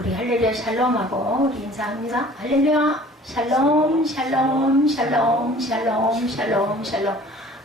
우리 할렐루야 샬롬하고 우리 인사합니다. 할렐루야 샬롬 샬롬 샬롬 샬롬 샬롬 샬롬.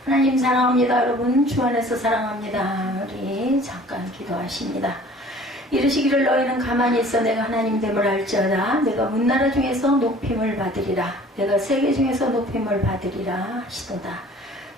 하나님 사랑합니다. 여러분 주 안에서 사랑합니다. 우리 잠깐 기도하십니다. 이르시기를 너희는 가만히 있어 내가 하나님 됨을 알지어다. 내가 문나라 중에서 높임을 받으리라. 내가 세계 중에서 높임을 받으리라 하시도다.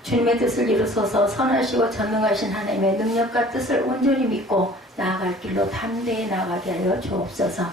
주님의 뜻을 이루소서. 선하시고 전능하신 하나님의 능력과 뜻을 온전히 믿고 나아갈 길로 담대히 나아가게 하여 주옵소서.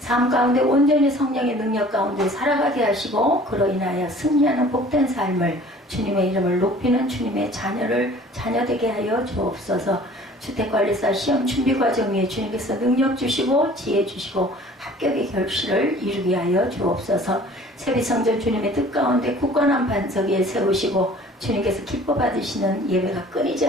삶 가운데 온전히 성령의 능력 가운데 살아가게 하시고 그로 인하여 승리하는 복된 삶을 주님의 이름을 높이는 주님의 자녀되게 하여 주옵소서. 주택관리사 시험 준비 과정 위에 주님께서 능력 주시고 지혜 주시고 합격의 결실을 이루게 하여 주옵소서. 세비성전 주님의 뜻 가운데 굳건한 반석 위에 세우시고 주님께서 기뻐 받으시는 예배가 끊이지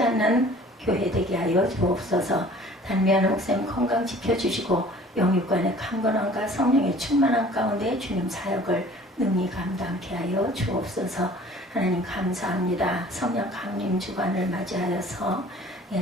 않는 교회 되게 하여 주옵소서. 단미하는 목사님 건강 지켜주시고 영육간의 강건함과 성령의 충만함 가운데 주님 사역을 능히 감당케 하여 주옵소서. 하나님 감사합니다. 성령 강림 주간을 맞이하여서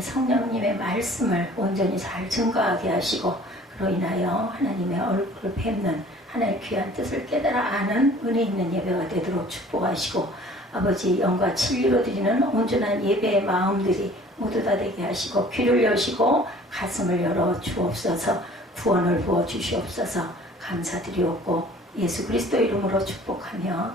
성령님의 말씀을 온전히 잘 증거하게 하시고 그로 인하여 하나님의 얼굴을 뵙는 하나님의 귀한 뜻을 깨달아 아는 은혜 있는 예배가 되도록 축복하시고 아버지 영과 진리로 드리는 온전한 예배의 마음들이 모두 다 되게 하시고 귀를 여시고 가슴을 열어 주옵소서. 구원을 부어 주시옵소서. 감사드리옵고 예수 그리스도 이름으로 축복하며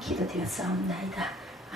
기도드렸사옵나이다.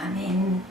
아멘.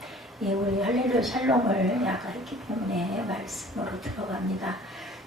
예, 우리 할렐루야 샬롬을 약간 했기 때문에 말씀으로 들어갑니다.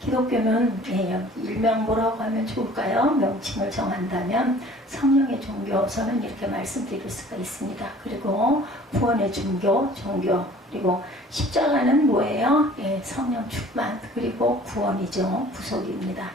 기독교는 일명 뭐라고 하면 좋을까요? 명칭을 정한다면 성령의 종교, 저는 이렇게 말씀드릴 수가 있습니다. 그리고 구원의 종교, 그리고 십자가는 뭐예요? 성령 충만, 그리고 구원이죠. 구속입니다.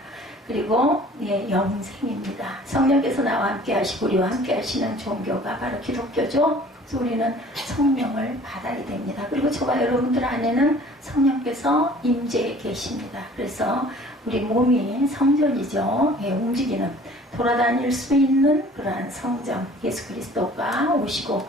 그리고 영생입니다. 성령께서 나와 함께 하시고 우리와 함께 하시는 종교가 바로 기독교죠. 그래서 우리는 성령을 받아야 됩니다. 그리고 저와 여러분들 안에는 성령께서 임재해 계십니다. 그래서 우리 몸이 성전이죠. 움직이는, 돌아다닐 수 있는 그러한 성전, 예수 그리스도가 오시고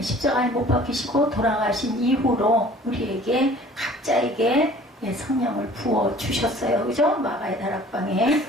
십자가에 못 박히시고 돌아가신 이후로 우리에게 각자에게 성령을 부어 주셨어요. 그죠? 마가의 다락방에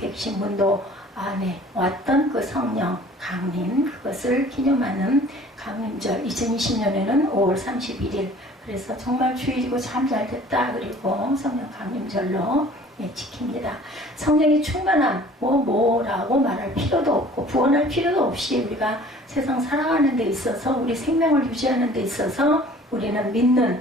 백신문도 안에 왔던 그 성령 강림, 그것을 기념하는 강림절 2020년에는 5월 31일. 그래서 정말 주일이고 참 잘 됐다. 그리고 성령 강림절로 지킵니다. 성령이 충만한 뭐라고 말할 필요도 없고 구원할 필요도 없이 우리가 세상 살아가는 데 있어서 우리 생명을 유지하는 데 있어서 우리는 믿는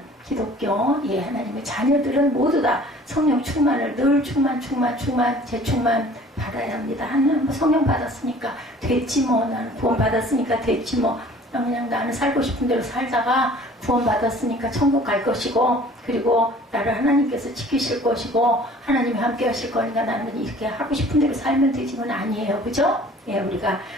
기독교 하나님의 자녀들은 모두 다 성령 충만을 늘 재충만 받아야 합니다. 하나님 성령 받았으니까 됐지 뭐, 나는 구원 받았으니까 됐지 뭐, 그냥 나는 살고 싶은 대로 살다가 구원 받았으니까 천국 갈 것이고 그리고 나를 하나님께서 지키실 것이고 하나님이 함께 하실 거니까 나는 이렇게 하고 싶은 대로 살면 되지는 아니에요. 그죠? 우리가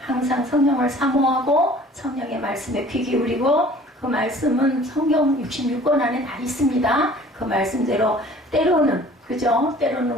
항상 성령을 사모하고 성령의 말씀에 귀 기울이고 그 말씀은 성경 66권 안에 다 있습니다. 그 말씀대로 때로는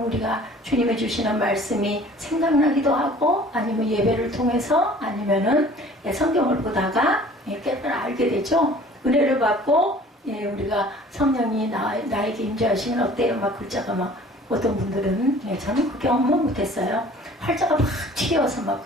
우리가 주님이 주시는 말씀이 생각나기도 하고 아니면 예배를 통해서 아니면은 성경을 보다가 깨달아 알게 되죠. 은혜를 받고 우리가 성령이 나에게 임재하시면 어때요? 막 글자가 막 어떤 분들은 저는 그 경험은 못했어요. 팔자가 막 튀어서 막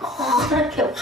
그렇게 확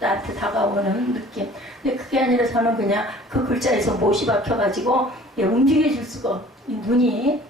나한테 다가오는 느낌. 근데 그게 아니라 저는 그냥 그 글자에서 못이 박혀가지고 움직여질 수가 눈이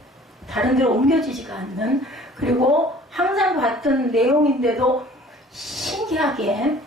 다른 데로 옮겨지지가 않는, 그리고 항상 봤던 내용인데도 신기하게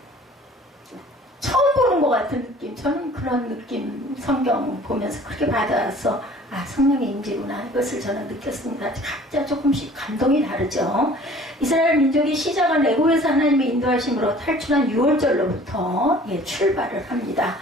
처음 보는 것 같은 느낌. 저는 그런 느낌 성경 보면서 그렇게 받아서 성령의 임재구나 이것을 저는 느꼈습니다. 각자 조금씩 감동이 다르죠. 이스라엘 민족이 시작한 애굽에서 하나님의 인도하심으로 탈출한 6월절로부터 출발을 합니다.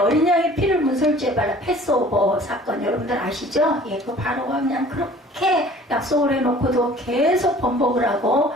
어린 양의 피를 문설주에 발라 패스오버 사건 여러분들 아시죠? 그 바로가 그냥 그렇게 약속을 해놓고도 계속 번복을 하고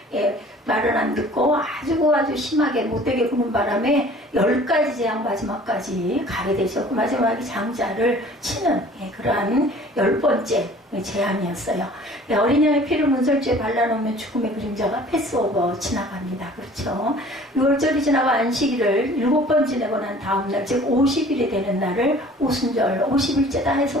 말을 안 듣고 아주 심하게 못되게 구는 바람에 10가지 재앙 마지막까지 가게 되죠. 그 마지막에 장자를 치는 그러한 10번째 재앙이었어요. 어린 양의 피를 문설주에 발라놓으면 죽음의 그림자가 패스오버 지나갑니다. 그렇죠? 6월절이 지나고 안식일을 7번 지내고 난 다음날, 즉 50일이 되는 날을 오순절, 50일째다 해서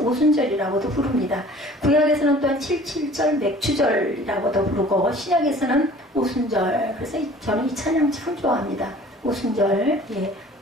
오순절이라고도 부릅니다. 구약에서는 또한 77절 맥추절이라고도 부르고, 신약에서는 오순절. 그래서 저는 이 찬양 참 좋아합니다. 오순절,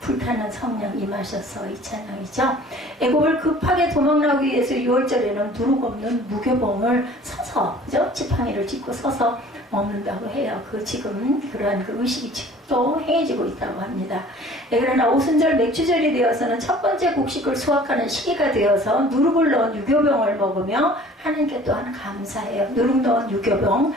불타는 성령 임하셔서 이 찬양이죠. 애굽을 급하게 도망나기 위해서 6월절에는 누룩 없는 무교봉을 서서, 그죠? 지팡이를 짚고 서서 먹는다고 해요. 지금 그러한 의식이 지금도 행해지고 있다고 합니다. 그러나 오순절 맥주절이 되어서는 첫 번째 곡식을 수확하는 시기가 되어서 누룩을 넣은 유교병을 먹으며 하나님께 또한 감사해요. 누룩 넣은 유교병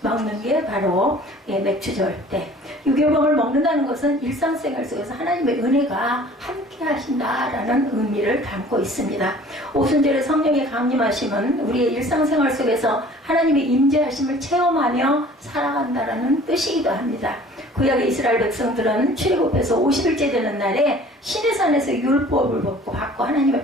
먹는 게 바로 맥주절 때. 유교병을 먹는다는 것은 일상생활 속에서 하나님의 은혜가 함께 하신다라는 의미를 담고 있습니다. 오순절에 성령의 강림하심은 우리의 일상생활 속에서 하나님의 임재하심을 체험하며 살아간다라는 뜻이기도 합니다. 구약의 이스라엘 백성들은 출애굽해서 50일째 되는 날에 시내산에서 율법을 받고 하나님의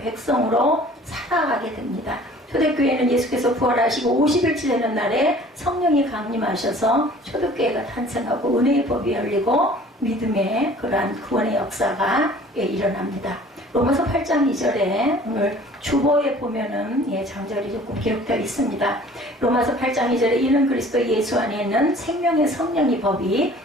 백성으로 살아가게 됩니다. 초대교회는 예수께서 부활하시고 50일째 되는 날에 성령이 강림하셔서 초대교회가 탄생하고 은혜의 법이 열리고 믿음의 그러한 구원의 역사가 일어납니다. 로마서 8장 2절에 오늘 주보에 보면은 장절이 조금 기록되어 있습니다. 로마서 8장 2절에 이는 그리스도 예수 안에 있는 생명의 성령의 법이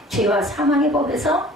죄와 사망의 법에서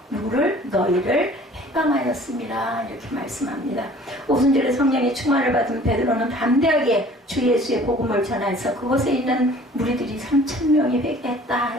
너희를 해방하였습니다. 이렇게 말씀합니다. 오순절에 성령의 충만을 받은 베드로는 담대하게 주 예수의 복음을 전해서 그곳에 있는 무리들이 3,000명이 회개했다.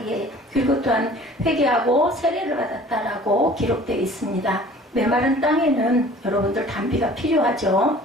그리고 또한 회개하고 세례를 받았다라고 기록되어 있습니다. 메마른 땅에는 여러분들 단비가 필요하죠.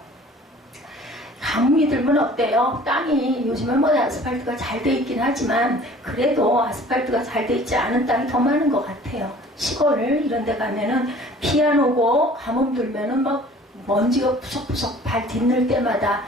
가뭄이 들면 어때요? 땅이 요즘은 아스팔트가 잘 돼 있긴 하지만 그래도 아스팔트가 잘 돼 있지 않은 땅이 더 많은 것 같아요. 시골 이런 데 가면은 비 안 오고 가뭄 들면은 막 먼지가 푸석푸석 발 딛는 때마다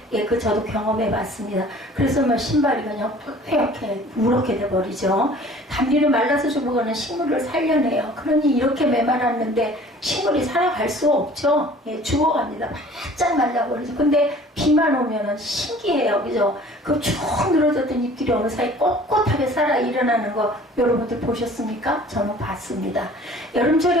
저도 경험해 봤습니다. 그래서 신발이 그냥 회역해 우렇게 돼버리죠. 단비는 말라서 죽어가는 식물을 살려내요. 그러니 이렇게 메말랐는데 식물이 살아갈 수 없죠. 죽어갑니다. 바짝 말라버리죠. 근데 비만 오면은 신기해요. 그죠? 그 쭉 늘어졌던 잎들이 어느 사이 꼿꼿하게 살아 일어나는 거 여러분들 보셨습니까? 저는 봤습니다. 여름철에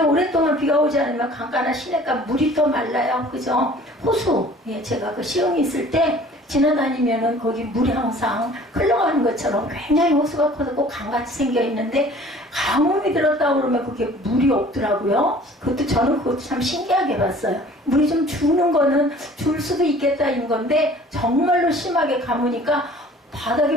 오랫동안 비가 오지 않으면 강가나 시내가 물이 더 말라요. 그죠? 호수, 제가 시흥이 있을 때 지나다니면은 거기 물이 항상 흘러가는 것처럼 굉장히 호수가 커서 꼭 강같이 생겨 있는데 가뭄이 들었다 그러면 그게 물이 없더라고요. 저는 그것도 참 신기하게 봤어요. 물이 좀 주는 거는 줄 수도 있겠다인 건데 정말로 심하게 가무니까 바닥에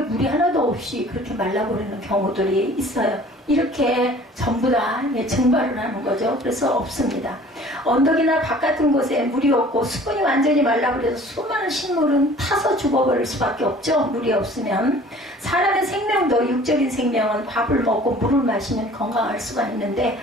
물이 하나도 없이 그렇게 말라버리는 경우들이 있어요. 이렇게 전부 다 증발을 하는 거죠. 그래서 없습니다. 언덕이나 밭 같은 곳에 물이 없고 수분이 완전히 말라버려서 수많은 식물은 타서 죽어버릴 수밖에 없죠. 물이 없으면. 사람의 생명도 육적인 생명은 밥을 먹고 물을 마시면 건강할 수가 있는데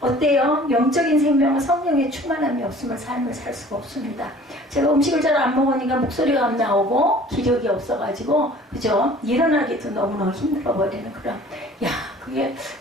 어때요? 영적인 생명은 성령의 충만함이 없으면 삶을 살 수가 없습니다. 제가 음식을 잘 안 먹으니까 목소리가 안 나오고 기력이 없어가지고 그죠? 일어나기도 너무너무 힘들어버리는 그런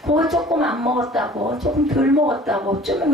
그거 조금 안 먹었다고 조금 덜 먹었다고 좀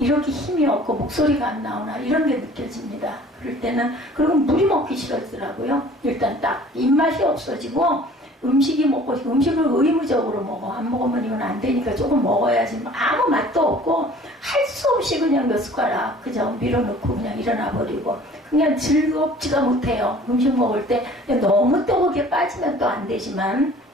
이렇게 힘이 없고 목소리가 안 나오나 이런 게 느껴집니다. 그럴 때는 그리고 물이 먹기 싫어지더라고요. 일단 딱 입맛이 없어지고 음식을 의무적으로 먹어. 안 먹으면 이건 안 되니까 조금 먹어야지. 아무 맛도 없고 할 수 없이 그냥 몇 숟가락 그저 밀어넣고 그냥 일어나 버리고 그냥 즐겁지가 못해요. 음식 먹을 때 너무 또 거기에 빠지면 또 안 되지만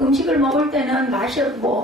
음식을 먹을 때는 맛이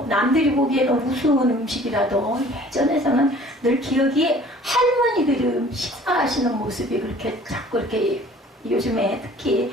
남들이 보기에는 우스운 음식이라도 예전에서는 늘 기억이 할머니들이 식사하시는 모습이 그렇게 자꾸 이렇게 요즘에 특히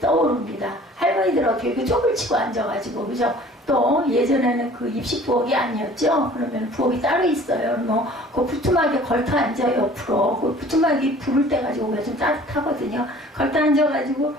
떠오릅니다. 할머니들 어떻게 쪽을 치고 앉아가지고 그죠? 또 예전에는 그 입식 부엌이 아니었죠. 그러면 부엌이 따로 있어요. 그 부뚜막에 걸터 앉아요. 옆으로 그 부뚜막이 불을 때 가지고 요즘 따뜻하거든요. 걸터 앉아가지고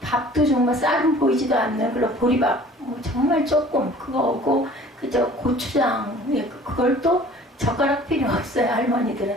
밥도 정말 쌀은 보이지도 않는 그런 보리밥 정말 조금 그거고 그저 고추장 그걸 또 젓가락 필요 없어요. 할머니들은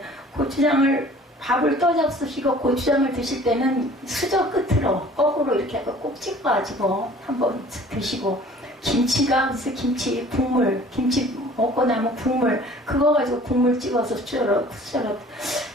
밥을 떠잡수시고 고추장을 드실 때는 수저 끝으로 거꾸로 이렇게 꼭 찍어가지고 한번 드시고 김치가 김치 국물 김치 먹고 남은 국물 그거 가지고 국물 찍어서 수저로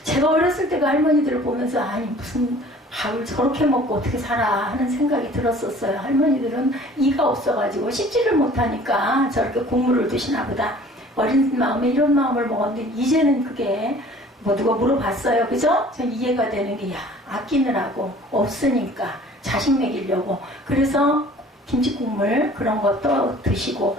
제가 어렸을 때 그 할머니들을 보면서 아니 무슨 밥을 저렇게 먹고 어떻게 살아 하는 생각이 들었었어요. 할머니들은 이가 없어가지고 씹지를 못하니까 저렇게 국물을 드시나 보다. 어린 마음에 이런 마음을 먹었는데 이제는 그게 뭐 누가 물어봤어요. 그죠? 전 이해가 되는 게, 야, 아끼느라고 없으니까 자식 먹이려고. 그래서 김치국물 그런 것도 드시고,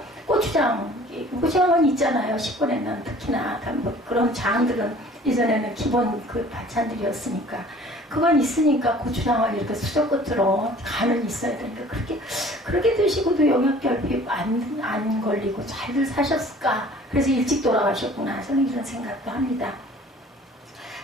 고추장은 있잖아요. 10분에는 특히나 뭐 그런 장들은 예전에는 기본 그 반찬들이었으니까 그건 있으니까 고추장을 이렇게 수저 끝으로 간은 있어야 되니까 그렇게 드시고도 영양결핍 안 걸리고 잘들 사셨을까. 그래서 일찍 돌아가셨구나. 저는 이런 생각도 합니다.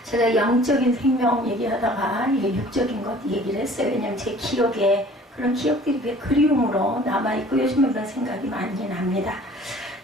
제가 영적인 생명 얘기하다가 육적인 것 얘기를 했어요. 왜냐면 제 기억에 그런 기억들이 그리움으로 남아있고 요즘은 그런 생각이 많이 납니다.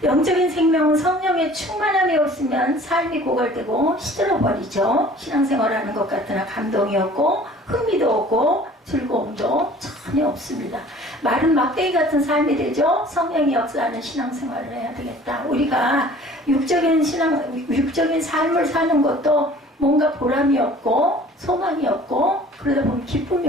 영적인 생명은 성령의 충만함이 없으면 삶이 고갈되고 시들어버리죠. 신앙생활하는 것 같으나 감동이 없고 흥미도 없고 즐거움도 전혀 없습니다. 마른 막대기 같은 삶이 되죠. 성령이 역사하는 신앙생활을 해야 되겠다. 우리가 육적인 삶을 사는 것도 뭔가 보람이 없고 소망이 없고 그러다 보면 기쁨이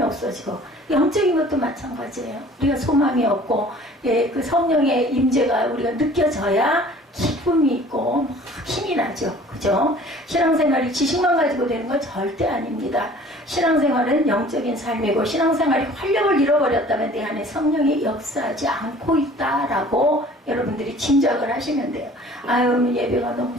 없어지고, 영적인 것도 마찬가지예요. 우리가 소망이 없고 그 성령의 임재가 우리가 느껴져야 기쁨이 있고 막 힘이 나죠. 그죠? 신앙생활이 지식만 가지고 되는 건 절대 아닙니다. 신앙생활은 영적인 삶이고, 신앙생활이 활력을 잃어버렸다면 내 안에 성령이 역사하지 않고 있다라고 여러분들이 짐작을 하시면 돼요. 아유, 예배가 너무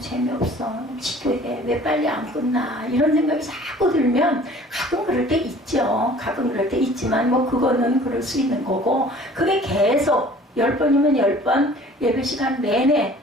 재미없어. 지도해. 왜 빨리 안 끝나. 이런 생각이 자꾸 들면 가끔 그럴 때 있죠. 가끔 그럴 때 있지만 뭐 그거는 그럴 수 있는 거고, 그게 계속 10번이면 10번 예배 시간 내내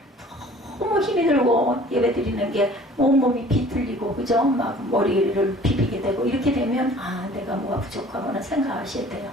너무 힘이 들고 예배 드리는 게 온몸이 비틀리고, 그죠? 막 머리를 비비게 되고, 이렇게 되면 내가 뭐가 부족하구나 생각하셔야 돼요.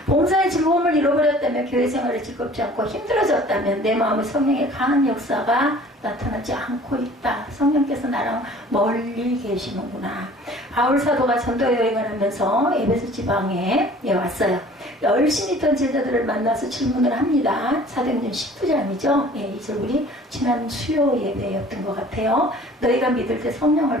봉사의 즐거움을 잃어버렸다면, 교회 생활이 즐겁지 않고 힘들어졌다면 내 마음에 성령의 강한 역사가 나타나지 않고 있다. 성령께서 나랑 멀리 계시는구나. 바울 사도가 전도 여행을 하면서 에베소 지방에 왔어요. 열심히 있던 제자들을 만나서 질문을 합니다. 사도행전 19장이죠. 이제 우리 지난 수요 예배였던 것 같아요. 너희가 믿을 때 성령을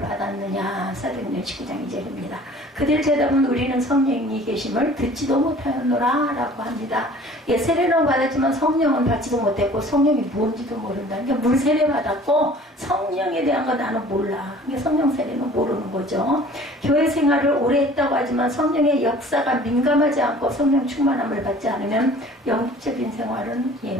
받았느냐. 사도행전 19장 2절입니다. 그들 대답은 우리는 성령이 계심을 듣지도 못하였노라 라고 합니다. 세례는 받았지만 성령은 받지도 못했고, 성령이 뭔지도 모른다. 그러니까 물 세례 받았고 성령에 대한 건 나는 몰라. 그러니까 성령 세례는 모르는 거죠. 교회 생활을 오래 했다고 하지만 성령의 역사가 민감하지 않고 성령 충만함을 받지 않으면 영적인 생활은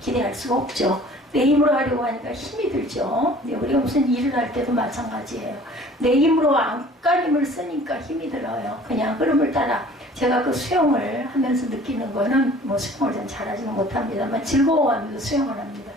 기대할 수가 없죠. 내 힘으로 하려고 하니까 힘이 들죠. 우리가 무슨 일을 할 때도 마찬가지예요. 내 힘으로 안간힘을 쓰니까 힘이 들어요. 그냥 흐름을 따라. 제가 그 수영을 하면서 느끼는 거는, 뭐 수영을 좀 잘하지는 못합니다만 즐거워하면서 수영을 합니다.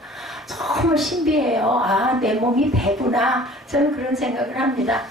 정말 신비해요. 내 몸이 배구나. 저는 그런 생각을 합니다.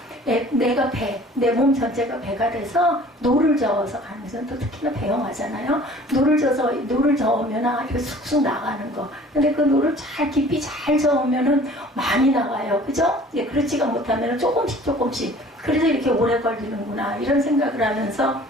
내가 내 몸 전체가 배가 돼서 노를 저어서 가면서, 또 특히나 배영하잖아요. 노를 저으면 이렇게 쑥쑥 나가는 거. 근데 그 노를 깊이 잘 저으면은 많이 나가요. 그죠? 그렇지가 못하면 조금씩. 그래서 이렇게 오래 걸리는구나. 이런 생각을 하면서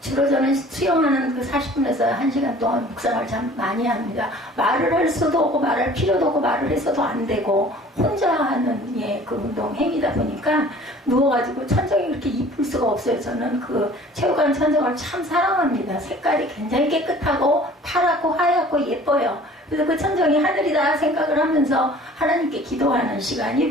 주로 저는 수영하는 그 40분에서 1시간 동안 묵상을 참 많이 합니다. 말을 할 수도 없고 말할 필요도 없고 말을 해서도 안 되고 혼자 하는 그 운동 행위다 보니까 누워가지고 천정이 그렇게 이쁠 수가 없어요. 저는 그 체육관 천정을 참 사랑합니다. 색깔이 굉장히 깨끗하고 파랗고 하얗고 예뻐요. 그래서 그 천정이 하늘이다 생각을 하면서 하나님께 기도하는 시간이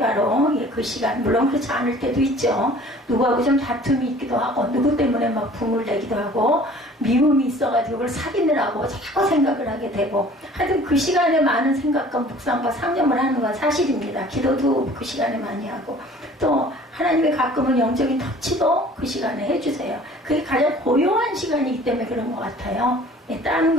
바로 그 시간. 물론 그렇지 않을 때도 있죠. 누구하고 좀 다툼이 있기도 하고, 누구 때문에 막 분을 내기도 하고, 미움이 있어가지고 그걸 사귀느라고 자꾸 생각을 하게 되고, 하여튼 그 시간에 많은 생각과 묵상과 상념을 하는 건 사실입니다. 기도도 그 시간에 많이 하고, 또 하나님의 가끔은 영적인 터치도 그 시간에 해주세요. 그게 가장 고요한 시간이기 때문에 그런 것 같아요. 다른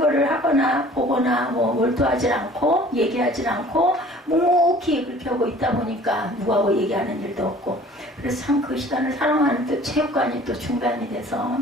거를 하거나 보거나 몰두하지 않고 얘기하지 않고 묵묵히 그렇게 하고 있다 보니까 누구하고 얘기하는 일도 없고, 그래서 참 그 시간을 사랑하는 또 체육관이 또 중단이 돼서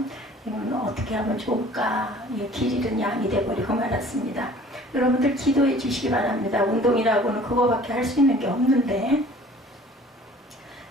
어떻게 하면 좋을까, 길 잃은 양이 돼버리고 말았습니다. 여러분들 기도해 주시기 바랍니다. 운동이라고는 그거밖에 할 수 있는 게 없는데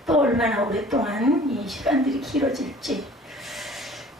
또 얼마나 오랫동안 이 시간들이 길어질지.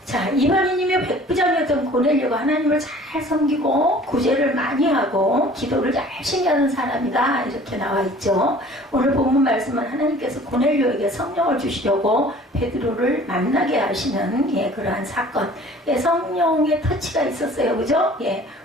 자, 이방인이며 백부장이었던 고넬료가 하나님을 잘 섬기고 구제를 많이 하고 기도를 열심히 하는 사람이다 이렇게 나와 있죠. 오늘 본문 말씀은 하나님께서 고넬료에게 성령을 주시려고 베드로를 만나게 하시는 그러한 사건. 성령의 터치가 있었어요, 그죠?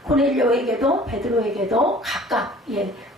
고넬료에게도 베드로에게도 각각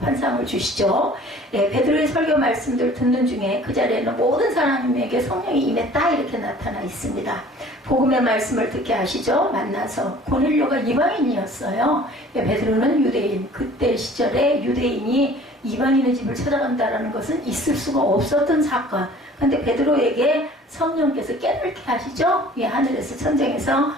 환상을 주시죠. 베드로의 설교 말씀들 듣는 중에 그 자리에는 모든 사람에게 성령이 임했다 이렇게 나타나 있습니다. 복음의 말씀을 듣게 하시죠. 만나서 고넬료가 이방인이었어요. 베드로는 유대인. 그때 시절에 유대인이 이방인의 집을 찾아간다는 것은 있을 수가 없었던 사건. 근데 베드로에게 성령께서 깨닫게 하시죠. 하늘에서 천장에서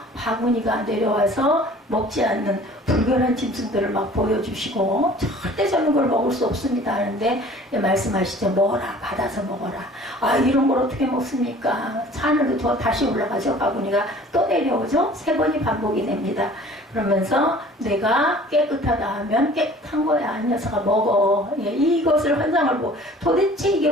바구니가 내려와서 먹지 않는 불변한 짐승들을 막 보여주시고 절대 저는 걸 먹을 수 없습니다 하는데 말씀하시죠. 먹어라. 받아서 먹어라. 아, 이런 걸 어떻게 먹습니까? 하늘로 더 다시 올라가죠. 바구니가 또 내려오죠. 3번이 반복이 됩니다. 그러면서 내가 깨끗하다 하면 깨끗한 거야. 이 녀석아 먹어. 이것을 환상을 보고 도대체 이게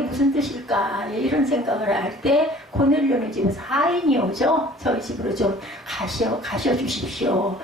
무슨 뜻일까? 이런 생각을 할 때 고넬료네 집에서 하인이 오죠. 저희 집으로 좀 가셔 주십시오.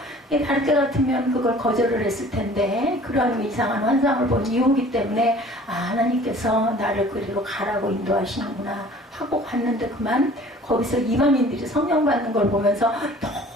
다른 때 같으면 그걸 거절을 했을 텐데 그러한 이상한 환상을 본 이유이기 때문에 하나님께서 나를 그리로 가라고 인도하시는구나 하고 갔는데 그만 거기서 이방인들이 성령 받는 걸 보면서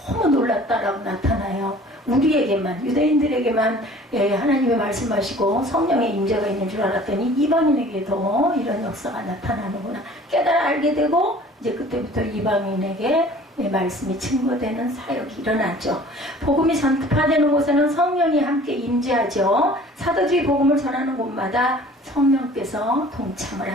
너무 놀랐다라고 나타나요. 우리에게만 유대인들에게만 하나님의 말씀하시고 성령의 임재가 있는 줄 알았더니 이방인에게도 이런 역사가 나타나는구나 깨달아 알게 되고 이제 그때부터 이방인에게 말씀이 증거되는 사역이 일어나죠. 복음이 전파되는 곳에는 성령이 함께 임재하죠. 사도주의 복음을 전하는 곳마다 성령께서 동참을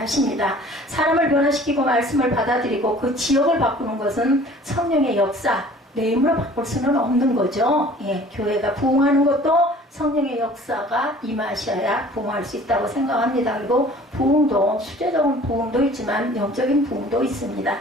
하십니다. 사람을 변화시키고 말씀을 받아들이고 그 지역을 바꾸는 것은 성령의 역사, 내 힘으로 바꿀 수는 없는 거죠. 교회가 부흥하는 것도 성령의 역사가 임하셔야 부흥할 수 있다고 생각합니다. 그리고 부흥도 수제적인 부흥도 있지만 영적인 부흥도 있습니다.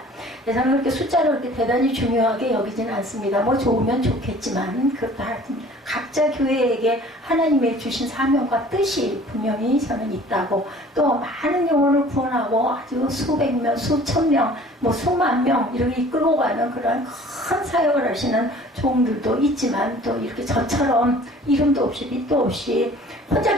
저는 그렇게 숫자를 그렇게 대단히 중요하게 여기지는 않습니다. 뭐 좋으면 좋겠지만 그렇다 각자 교회에게 하나님의 주신 사명과 뜻이 분명히 저는 있다고 또 많은 영혼을 구원하고 아주 수백 명, 수천 명, 뭐 수만 명 이렇게 이끌고 가는 그런 큰 사역을 하시는 종들도 있지만 또 이렇게 저처럼 이름도 없이 빛도 없이 혼자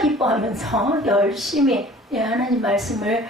기뻐하면서 열심히 하나님 말씀을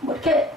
뭐 이렇게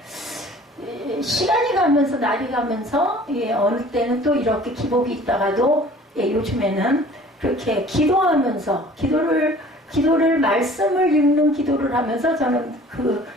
시간이 가면서 날이 가면서 어느 때는 또 이렇게 기복이 있다가도 요즘에는 그렇게 기도하면서 기도를 말씀을 읽는 기도를 하면서 저는 그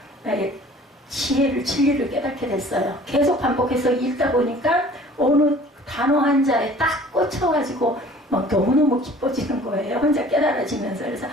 지혜를 진리를 깨닫게 됐어요. 계속 반복해서 읽다 보니까 어느 단어 한자에 딱 꽂혀가지고 막 너무너무 기뻐지는 거예요. 혼자 깨달아지면서. 그래서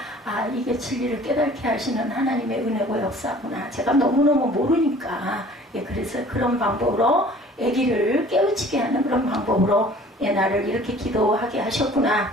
이게 진리를 깨닫게 하시는 하나님의 은혜고 역사구나. 제가 너무너무 모르니까 그래서 그런 방법으로 아기를 깨우치게 하는 그런 방법으로 나를 이렇게 기도하게 하셨구나.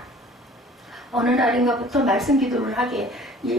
어느 날인가부터 말씀 기도를 하게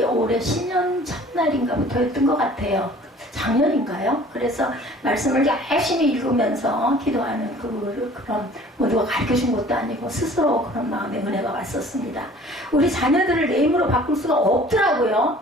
올해 신년 첫날인가부터였던 것 같아요. 작년인가요? 그래서 말씀을 열심히 읽으면서 기도하는 그런 뭐 누가 가르쳐준 것도 아니고 스스로 그런 마음의 은혜가 왔었습니다. 우리 자녀들을 내 힘으로 바꿀 수가 없더라고요.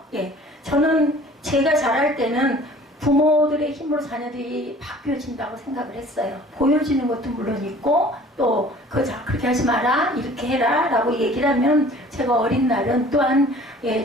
저는 제가 자랄 때는 부모들의 힘으로 자녀들이 바뀌어진다고 생각을 했어요. 보여지는 것도 물론 있고 또 그렇게 하지 마라 이렇게 해라 라고 얘기를 하면 제가 어린 날은 또한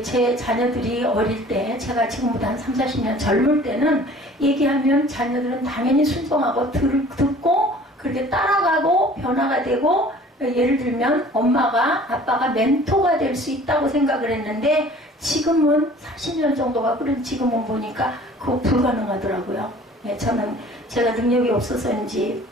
제 자녀들이 어릴 때 제가 지금보다 한 3, 40년 젊을 때는 얘기하면 자녀들은 당연히 순종하고 듣고 그렇게 따라가고 변화가 되고 예를 들면 엄마가 아빠가 멘토가 될 수 있다고 생각을 했는데 지금은 40년 정도가 흐른 지금은 보니까 그거 불가능하더라고요. 저는 제가 능력이 없어서인지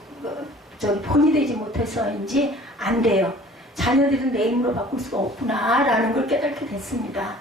본이 되지 못해서인지 안 돼요. 자녀들은 내 힘으로 바꿀 수가 없구나라는 걸 깨닫게 됐습니다.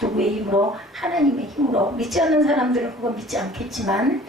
누구의 힘으로 하나님의 힘으로 믿지 않는 사람들은 그거 믿지 않겠지만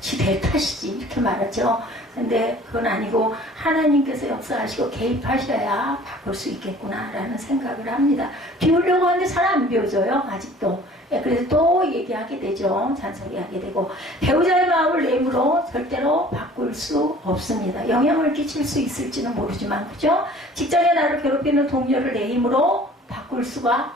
지 내 탓이지 이렇게 말하죠. 근데 그건 아니고 하나님께서 역사하시고 개입하셔야 바꿀 수 있겠구나라는 생각을 합니다. 비우려고 하는데 잘 안 비워져요. 아직도. 그래서 또 얘기하게 되죠. 잔소리하게 되고 배우자의 마음을 내 힘으로 절대로 바꿀 수 없습니다. 영향을 끼칠 수 있을지는 모르지만 그죠? 직장에 나를 괴롭히는 동료를 내 힘으로 바꿀 바꿀 수가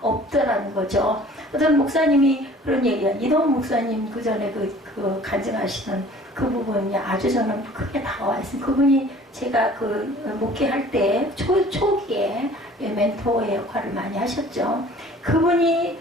없다라는 거죠. 어떤 목사님이 그런 얘기야. 이동 목사님 그 전에 그 간증하시는 그 부분이 아주 저는 크게 다가와 있습니다. 그분이 제가 그 목회할 때 초기에 멘토의 역할을 많이 하셨죠. 그분이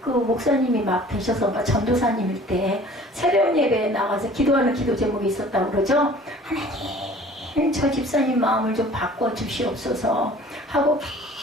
그 목사님이 막 되셔서 전도사님일 때 새벽 예배에 나가서 기도하는 기도 제목이 있었다고 그러죠. 하나님, 저 집사님 마음을 좀 바꿔 주시옵소서 하고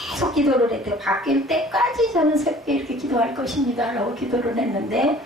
계속 기도를 했대요. 바뀔 때까지 저는 새벽에 이렇게 기도할 것입니다 라고 기도를 했는데,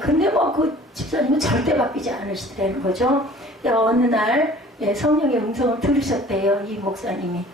근데 뭐 그 집사님은 절대 바뀌지 않으시더라는 거죠. 어느 날 성령의 음성을 들으셨대요. 이 목사님이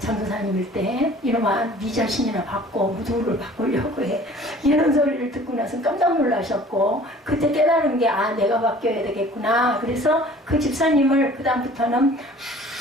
전도사님일 때 이놈아 네 자신이나 바꿔, 무도를 바꾸려고 해, 이런 소리를 듣고 나서 깜짝 놀라셨고, 그때 깨달은 게 내가 바뀌어야 되겠구나. 그래서 그 집사님을 그 다음부터는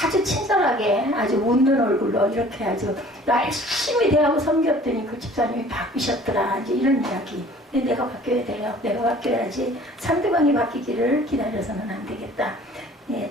아주 친절하게 아주 웃는 얼굴로 이렇게 아주 열심히 대하고 섬겼더니 그 집사님이 바뀌셨더라. 이제 이런 이야기. 내가 바뀌어야 돼요. 내가 바뀌어야지 상대방이 바뀌기를 기다려서는 안 되겠다.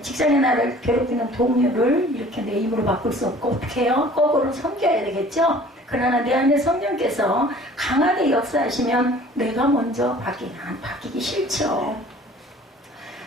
직장에 나를 괴롭히는 동료를 이렇게 내 힘으로 바꿀 수 없고 어떻게 해요? 거꾸로 섬겨야 되겠죠? 그러나 내 안에 성령께서 강하게 역사하시면 내가 먼저 바뀌기 싫죠.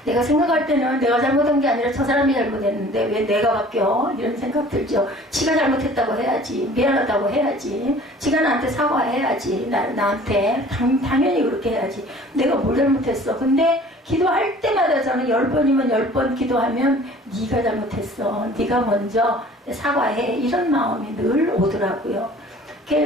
내가 생각할 때는 내가 잘못한 게 아니라 저 사람이 잘못했는데 왜 내가 바뀌어? 이런 생각 들죠. 지가 잘못했다고 해야지. 미안하다고 해야지. 지가 나한테 사과해야지. 나한테 당연히 그렇게 해야지. 내가 뭘 잘못했어. 근데 기도할 때마다 저는 10번이면 10번 기도하면 네가 잘못했어. 네가 먼저 사과해. 이런 마음이 늘 오더라고요.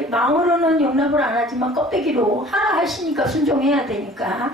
마음으로는 용납을 안 하지만 껍데기로 하라 하시니까 순종해야 되니까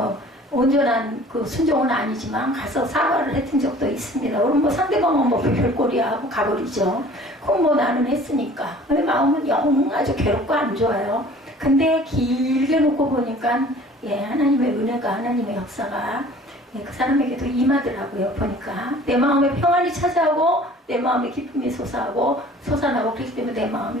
온전한 그 순종은 아니지만 가서 사과를 했던 적도 있습니다. 그럼 상대방은 별꼴이야 하고 가버리죠. 그럼 나는 했으니까. 근데 마음은 영 아주 괴롭고 안 좋아요. 근데 길게 놓고 보니까 하나님의 은혜가, 하나님의 역사가 그 사람에게도 임하더라고요. 보니까 내 마음에 평안이 찾아오고 내 마음에 기쁨이 솟아나고 그렇기 때문에 내 마음이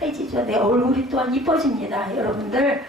환해지죠. 내 얼굴이 또한 이뻐집니다. 여러분들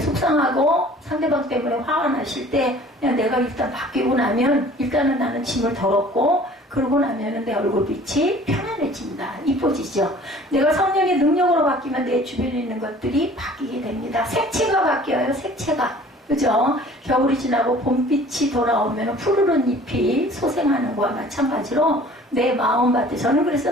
속상하고 상대방 때문에 화가 나실 때 내가 일단 바뀌고 나면 일단은 나는 짐을 덜었고 그러고 나면은 내 얼굴빛이 편안해진다. 이뻐지죠. 내가 성령의 능력으로 바뀌면 내 주변에 있는 것들이 바뀌게 됩니다. 색채가 바뀌어요. 색채가. 그죠? 겨울이 지나고 봄빛이 돌아오면 푸르른 잎이 소생하는 것과 마찬가지로 내 마음밭에 저는 그래서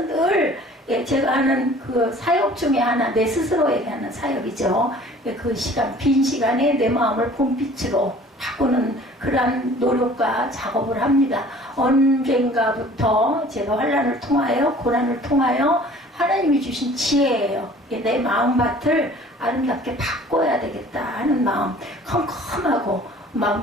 늘 제가 하는 그 사역 중에 하나, 내 스스로에게 하는 사역이죠. 그 시간, 빈 시간에 내 마음을 봄빛으로 바꾸는 그러한 노력과 작업을 합니다. 언젠가부터 제가 환난을 통하여, 고난을 통하여 하나님이 주신 지혜예요. 내 마음밭을 아름답게 바꿔야 되겠다 하는 마음, 컴컴하고 막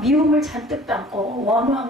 미움을 잔뜩 담고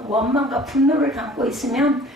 원망과 분노를 담고 있으면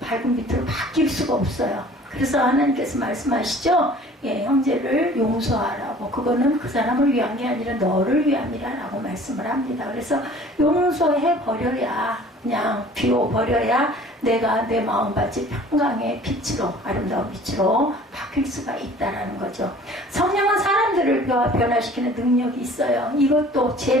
밝은 빛으로 바뀔 수가 없어요. 그래서 하나님께서 말씀하시죠. 형제를 용서하라고. 그거는 그 사람을 위한 게 아니라 너를 위함이라고 말씀을 합니다. 그래서 용서해버려야, 그냥 비워버려야 내가 내 마음밭이 평강의 빛으로, 아름다운 빛으로 바뀔 수가 있다라는 거죠. 성령은 사람들을 변화시키는 능력이 있어요. 이것도 제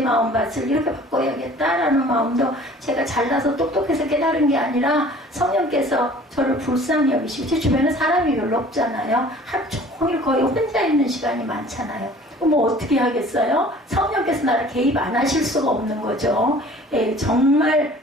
마음밭을 이렇게 바꿔야겠다라는 마음도 제가 잘나서 똑똑해서 깨달은 게 아니라 성령께서 저를 불쌍히 여기시고, 제 주변에 사람이 별로 없잖아요. 하루 종일 거의 혼자 있는 시간이 많잖아요. 어떻게 하겠어요? 성령께서 나를 개입 안 하실 수가 없는 거죠. 정말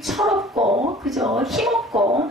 철없고, 그죠? 힘없고,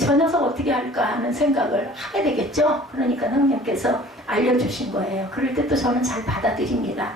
저 녀석 어떻게 할까 하는 생각을 하게 되겠죠? 그러니까 성령께서 알려주신 거예요. 그럴 때 또 저는 잘 받아들입니다.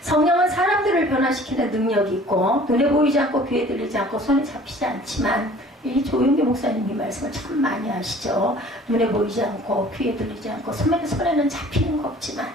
성령은 사람들을 변화시키는 능력이 있고, 눈에 보이지 않고 귀에 들리지 않고 손에 잡히지 않지만, 이 조용기 목사님이 말씀을 참 많이 하시죠. 눈에 보이지 않고 귀에 들리지 않고 손에는 잡히는 거 없지만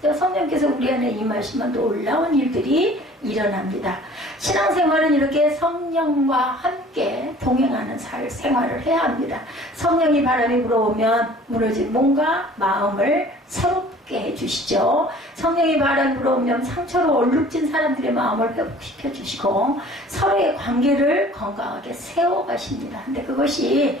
성령께서 우리 안에 임하시면 놀라운 일들이 일어납니다. 신앙생활은 이렇게 성령과 함께 동행하는 생활을 해야 합니다. 성령이 바람이 불어오면 무너진 몸과 마음을 새롭게 해주시죠. 성령이 바람이 불어오면 상처로 얼룩진 사람들의 마음을 회복시켜 주시고 서로의 관계를 건강하게 세워가십니다. 근데 그것이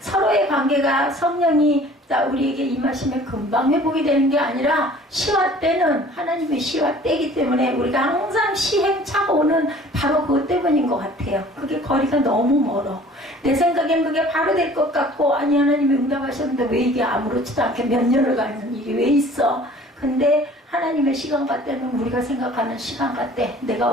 서로의 관계가 성령이 자, 우리에게 임하시면 금방 회복이 되는 게 아니라 시화 때는 하나님의 시화 때이기 때문에 우리가 항상 시행착오가 오는 바로 그것 때문인 것 같아요. 그게 거리가 너무 멀어. 내 생각엔 그게 바로 될 것 같고, 아니 하나님이 응답하셨는데 왜 이게 아무렇지도 않게 몇 년을 가는 일이 왜 있어? 근데 하나님의 시간과 때는 우리가 생각하는 시간과 때, 내가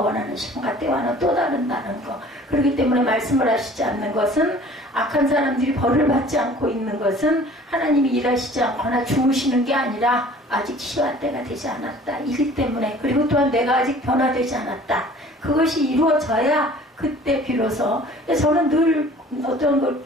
원하는 시간과 때와는 또 다른다는 거. 그렇기 때문에 말씀을 하시지 않는 것은, 악한 사람들이 벌을 받지 않고 있는 것은 하나님이 일하시지 않거나 주무시는 게 아니라 아직 시와 때가 되지 않았다 이기 때문에, 그리고 또한 내가 아직 변화되지 않았다, 그것이 이루어져야 그때 비로소. 저는 늘 어떤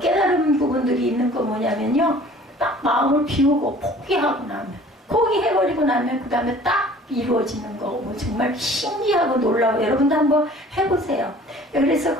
깨달은 부분들이 있는 거 뭐냐면요, 딱 마음을 비우고 포기하고 나면, 포기해버리고 나면 그 다음에 딱 이루어지는 거 정말 신기하고 놀라워. 여러분도 한번 해보세요. 그래서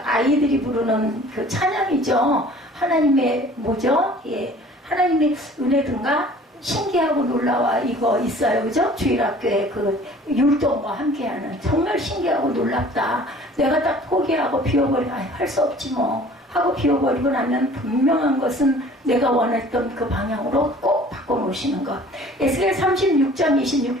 아이들이 부르는 그 찬양이죠. 하나님의 뭐죠? 예, 하나님의 은혜든가 신기하고 놀라워 이거 있어요. 그죠? 주일학교에 그 율동과 함께하는, 정말 신기하고 놀랍다. 내가 딱 포기하고 비워버리고 할 수 없지 뭐 하고 비워버리고 나면 분명한 것은 내가 원했던 그 방향으로 꼭 바꿔놓으시는 것. 에스겔 36장 26,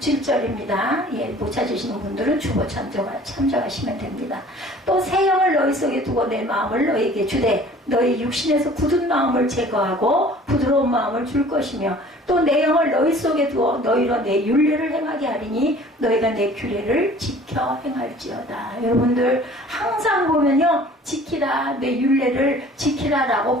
7절입니다. 예, 못 찾으시는 분들은 주보 참조하시면 됩니다. 또 새 영을 너희 속에 두고 내 마음을 너희에게 주되 너희 육신에서 굳은 마음을 제거하고 부드러운 마음을 줄 것이며, 또 내 영을 너희 속에 두어 너희로 내 율례를 행하게 하리니 너희가 내 규례를 지켜 행할지어다. 여러분들 항상 보면요, 지키라, 내 율례를 지키라라고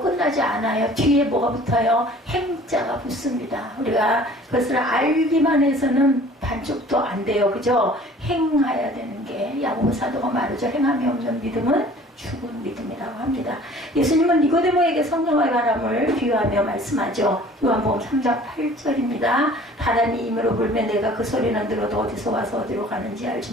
끝나지 않아요. 뒤에 뭐가 붙어요? 행자가 붙습니다. 우리가 그것을 알기만 해서는 반쪽도 안 돼요. 그죠? 행해야 되는 게, 야고보 사도가 말하죠. 행함이 없는 믿음은 죽은 믿음이라고 합니다. 예수님은 니고데모에게 성령의 바람을 비유하며 말씀하죠. 요한복음 3장 8절입니다. 바람이 임으로 불면 내가 그 소리는 들어도 어디서 와서 어디로 가는지 알지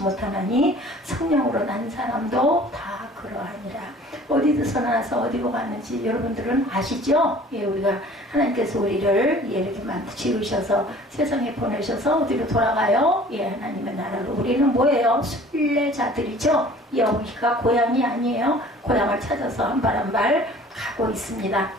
못하나니 성령으로 난 사람도 다 그러하니라. 어디서 나서 어디로 가는지 여러분들은 아시죠? 예, 우리가 하나님께서 우리를 이렇게 지으셔서 세상에 보내셔서 어디로 돌아가요? 예, 하나님의 나라로. 우리는 뭐예요? 순례자들이죠. 여기가 고향이 아니에요. 고향을 찾아서 한 발 한 발 가고 있습니다.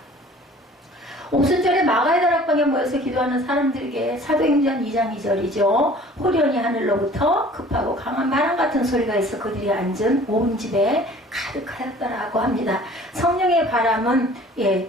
오순절에 마가의 다락방에 모여서 기도하는 사람들에게 사도행전 2장 2절이죠. 호련히 하늘로부터 급하고 강한 바람 같은 소리가 있어 그들이 앉은 온 집에 가득하였더라고 합니다. 성령의 바람은,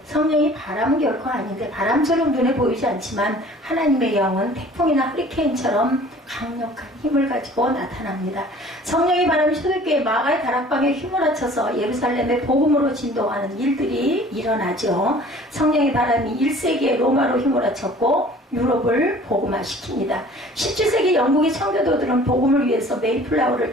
성령이 바람은 결코 아닌데, 바람처럼 눈에 보이지 않지만 하나님의 영은 태풍이나 허리케인처럼 강력한 힘을 가지고 나타납니다. 성령의 바람이 초대교회 마가의 다락방에 힘을 합쳐서 예루살렘의 복음으로 진동하는 일들이 일어나죠. 성령의 바람이 1세기에 로마로 힘을 합쳤고 유럽을 복음화시킵니다. 17세기 영국의 청교도들은 복음을 위해서 메이플라워를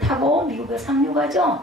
타고 미국에 상륙하죠.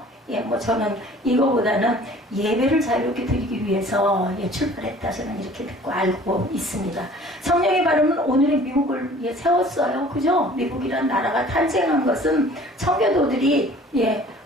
저는 이거보다는 예배를 자유롭게 드리기 위해서 출발했다, 저는 이렇게 듣고 알고 있습니다. 성령의 발음은 오늘의 미국을 세웠어요. 그죠? 미국이란 나라가 탄생한 것은 청교도들이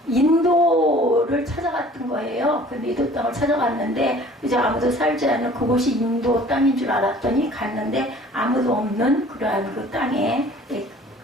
인도를 찾아갔던 거예요. 그 인도 땅을 찾아갔는데 이제 아무도 살지 않은 그곳이 인도 땅인 줄 알았더니 갔는데 아무도 없는 그러한 그 땅에,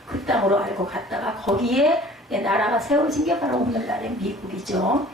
그 땅으로 알고 갔다가 거기에 나라가 세워진 게 바로 오늘날의 미국이죠.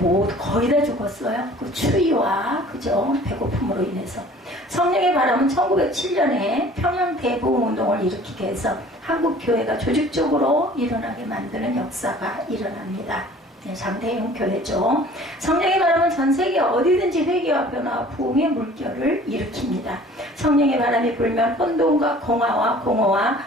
모두 거의 다 죽었어요. 그 추위와 그죠? 배고픔으로 인해서. 성령의 바람은 1907년에 평양 대부흥 운동을 일으키게 해서 한국 교회가 조직적으로 일어나게 만드는 역사가 일어납니다. 장대형 교회죠. 성령의 바람은 전 세계 어디든지 회개와 변화와 부흥의 물결을 일으킵니다. 성령의 바람이 불면 혼돈과 공허와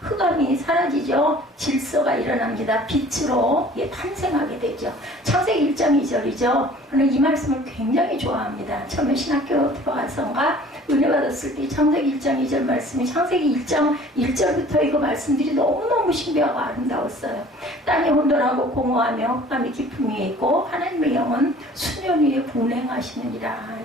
흑암이 사라지죠. 질서가 일어납니다. 빛으로 탄생하게 되죠. 창세기 1장 2절이죠. 저는 이 말씀을 굉장히 좋아합니다. 처음에 신학교 들어가서인가 은혜 받았을 때 창세기 1장 2절 말씀이, 창세기 1장 1절부터 이거 말씀들이 너무너무 신비하고 아름다웠어요. 땅이 혼돈하고 공허하며 흑암이 깊은 위에 있고 하나님의 영은 수면 위에 분행하시느니라.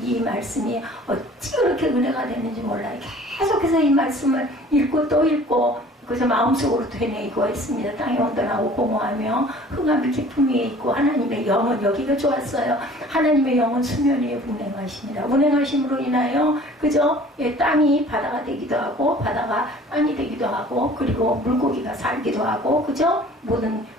이 말씀이 어찌 그렇게 은혜가 되는지 몰라요. 계속해서 이 말씀을 읽고 또 읽고 그래서 마음속으로 되뇌이고 있습니다. 땅이 혼돈하고 공허하며 흑암이 깊은 위에 있고 하나님의 영은, 여기가 좋았어요. 하나님의 영은 수면 위에 운행하십니다. 운행하심으로 인하여 그죠? 땅이 바다가 되기도 하고 바다가 땅이 되기도 하고 그리고 물고기가 살기도 하고 그죠? 모든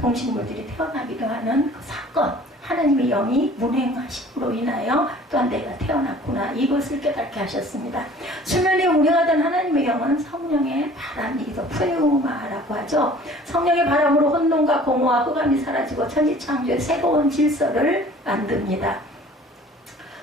동식물들이 태어나기도 하는 그 사건, 하나님의 영이 운행하심으로 인하여 또한 내가 태어났구나, 이것을 깨닫게 하셨습니다. 수면에 운행하던 하나님의 영은 성령의 바람이기도, 푸뉴마라고 하죠. 성령의 바람으로 혼돈과 공허와 흑암이 사라지고 천지창조의 새로운 질서를 만듭니다.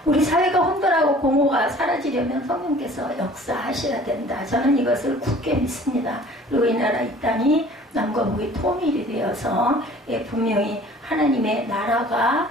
우리 사회가 혼돈하고 공허가 사라지려면 성령께서 역사하셔야 된다. 저는 이것을 굳게 믿습니다. 그리고 이 나라 이 땅이 남과 북이 통일이 되어서 분명히 하나님의 나라가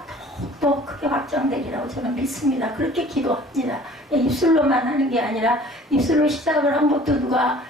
더욱더 크게 확장되리라고 저는 믿습니다. 그렇게 기도합니다. 입술로만 하는 게 아니라, 입술로 시작을 한 것도 누가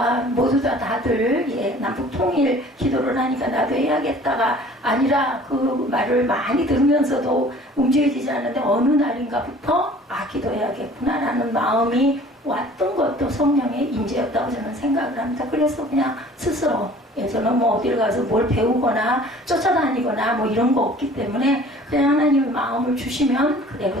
모두 다들 남북 통일 기도를 하니까 나도 해야겠다가 아니라, 그 말을 많이 들으면서도 움직여지지 않는데 어느 날인가부터 기도해야겠구나라는 마음이 왔던 것도 성령의 임재였다고 저는 생각을 합니다. 그래서 그냥 스스로, 저는 뭐 어딜 가서 뭘 배우거나 쫓아다니거나 뭐 이런 거 없기 때문에 그냥 하나님의 마음을 주시면 그대로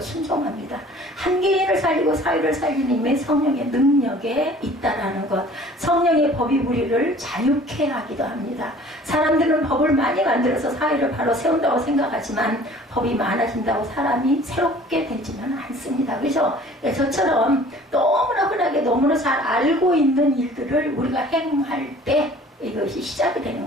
순종합니다. 한 개인을 살리고 사회를 살리는 힘의 성령의 능력에 있다라는 것. 성령의 법이 우리를 자유케 하기도 합니다. 사람들은 법을 많이 만들어서 사회를 바로 세운다고 생각하지만 법이 많아진다고 사람이 새롭게 되지는 않습니다. 그죠? 저처럼 너무나 흔하게 너무나 잘 알고 있는 일들을 우리가 행할 때 이것이 시작이 되는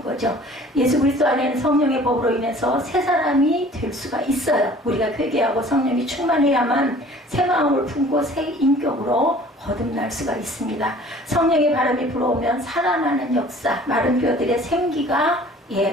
거죠. 예수 그리스도 안에는 성령의 법으로 인해서 새 사람이 될 수가 있어요. 우리가 회개하고 성령이 충만해야만 새 마음을 품고 새 인격으로 거듭날 수가 있습니다. 성령의 바람이 불어오면 살아나는 역사, 마른 뼈들의 생기가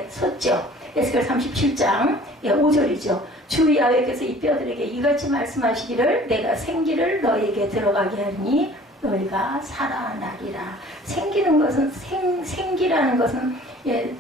솟죠. 에스겔 37장 5절이죠. 주 야훼께서 이 뼈들에게 이같이 말씀하시기를, 내가 생기를 너에게 들어가게 하니 너희가 살아나리라. 생기는 것은 생기라는 것은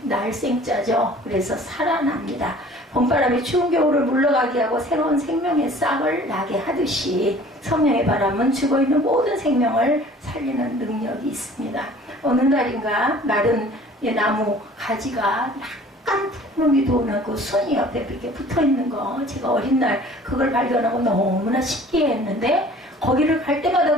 날생자죠. 그래서 살아납니다. 봄바람이 추운 겨울을 물러가게 하고 새로운 생명의 싹을 나게 하듯이 성령의 바람은 죽어있는 모든 생명을 살리는 능력이 있습니다. 어느 날인가 마른 나무 가지가 약간 푸름이 도는 그 순이 옆에 이렇게 붙어있는 거, 제가 어린 날 그걸 발견하고 너무나 신기했는데, 거기를 갈 때마다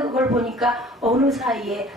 그걸 보니까 어느 사이에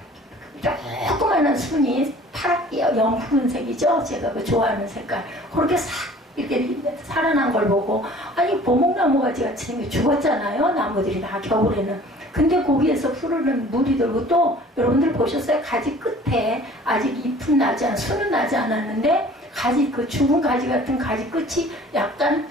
조그마한 순이 파랗게 연푸른색이죠. 제가 그 좋아하는 색깔. 그렇게 싹 이렇게 살아난 걸 보고, 아니 보목나무 가지가 지금 죽었잖아요. 나무들이 다 겨울에는. 근데 거기에서 푸르는 물이 들고, 또 여러분들 보셨어요? 가지 끝에 아직 잎은 나지 않, 순은 나지 않았는데 가지, 그 죽은 가지 같은 가지 끝이 약간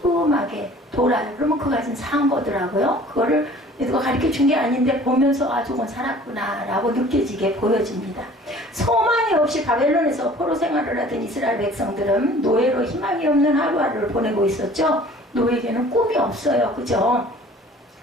푸르름하게 돌아요. 그러면 그 가지는 산 거더라고요. 그거를 누가 가르쳐 준 게 아닌데 보면서 저건 살았구나 라고 느껴지게 보여집니다. 소망이 없이 바벨론에서 포로 생활을 하던 이스라엘 백성들은 노예로 희망이 없는 하루하루를 보내고 있었죠. 노예에게는 꿈이 없어요. 그죠?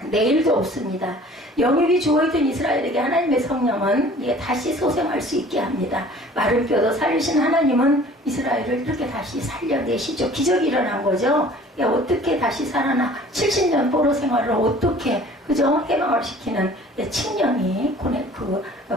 내일도 없습니다. 영육이 죽어있던 이스라엘에게 하나님의 성령은 다시 소생할 수 있게 합니다. 마른 뼈도 살리신 하나님은 이스라엘을 이렇게 다시 살려내시죠. 기적이 일어난 거죠. 어떻게 다시 살아나, 70년 포로 생활을 어떻게, 그죠? 해방을 시키는 칙령이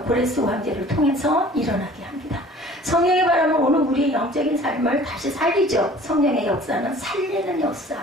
고레스 황제를 통해서 일어나게 합니다. 성령의 바람은 오늘 우리의 영적인 삶을 다시 살리죠. 성령의 역사는 살리는 역사,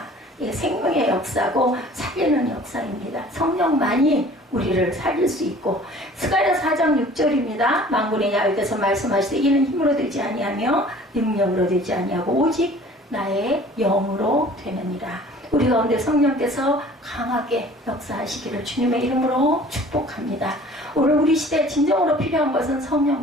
생명의 역사고 살리는 역사입니다. 성령만이 우리를 살릴 수 있고, 스가랴 4장 6절입니다. 만군의 야훼께서 말씀하시되 이는 힘으로 되지 아니하며 능력으로 되지 아니하고 오직 나의 영으로 되느니라. 우리 가운데 성령께서 강하게 역사하시기를 주님의 이름으로 축복합니다. 오늘 우리 시대에 진정으로 필요한 것은 성령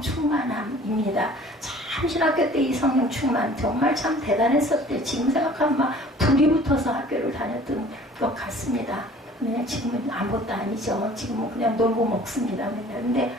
충만함입니다. 참 신학교 때 이 성령 충만 정말 참 대단했었대. 지금 생각하면 막 불이 붙어서 학교를 다녔던 것 같습니다. 그냥 지금은 아무것도 아니죠. 지금은 그냥 놀고 먹습니다. 근데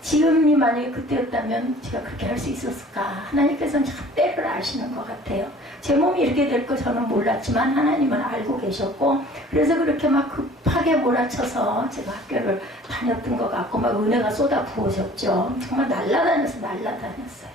지금이 만약에 그때였다면 제가 그렇게 할 수 있었을까? 하나님께서는 참 때를 아시는 것 같아요. 제 몸이 이렇게 될 거 저는 몰랐지만 하나님은 알고 계셨고, 그래서 그렇게 막 급하게 몰아쳐서 제가 학교를 다녔던 것 같고, 막 은혜가 쏟아 부어졌죠. 정말 날라다녔어요.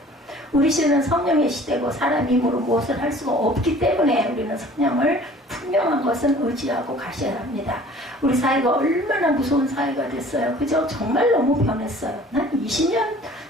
우리 시대는 성령의 시대고 사람 힘으로 무엇을 할 수가 없기 때문에 우리는 성령을 분명한 것은 의지하고 가셔야 합니다. 우리 사회가 얼마나 무서운 사회가 됐어요. 그죠? 정말 너무 변했어요. 난 20년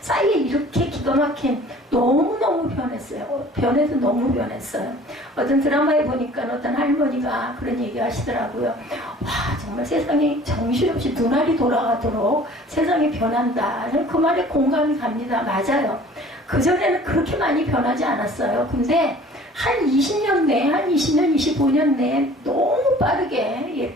사이에 이렇게 기가 막힌, 너무너무 변했어요. 변해도 너무 변했어요. 어떤 드라마에 보니까 어떤 할머니가 그런 얘기 하시더라고요. 와, 정말 세상이 정신없이 눈알이 돌아가도록 세상이 변한다. 그 말에 공감이 갑니다. 맞아요. 그전에는 그렇게 많이 변하지 않았어요. 근데 한 20년 내에, 한 20년, 25년 내에 너무 빠르게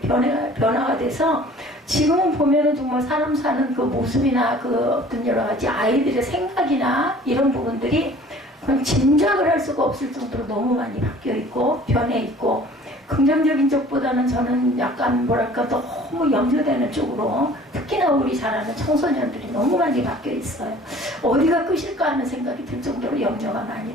변화가 돼서 지금은 보면은 정말 사람 사는 그 모습이나 그 어떤 여러 가지 아이들의 생각이나 이런 부분들이 그냥 짐작을 할 수가 없을 정도로 너무 많이 바뀌어 있고 변해 있고, 긍정적인 쪽보다는 저는 약간 뭐랄까 너무 염려되는 쪽으로, 특히나 우리 자라는 청소년들이 너무 많이 바뀌어 있어요. 어디가 끝일까 하는 생각이 들 정도로 염려가 많이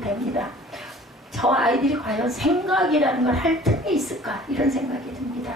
됩니다. 저 아이들이 과연 생각이라는 걸 할 틈이 있을까, 이런 생각이 듭니다.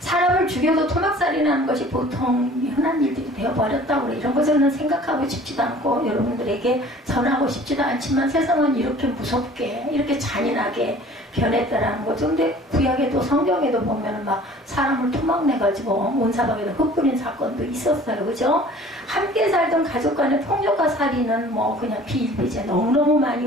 사람을 죽여도 토막살이라는 것이 보통 흔한 일들이 되어버렸다고 그래. 이런 것은 생각하고 싶지도 않고 여러분들에게 전하고 싶지도 않지만, 세상은 이렇게 무섭게, 이렇게 잔인하게 변했다라는 거죠. 근데 구약에도 성경에도 보면은 막 사람을 토막내가지고 온 사방에다 흙 뿌린 사건도 있었어요. 그죠? 함께 살던 가족 간의 폭력과 살인은 뭐 그냥 비일비재 너무너무 많이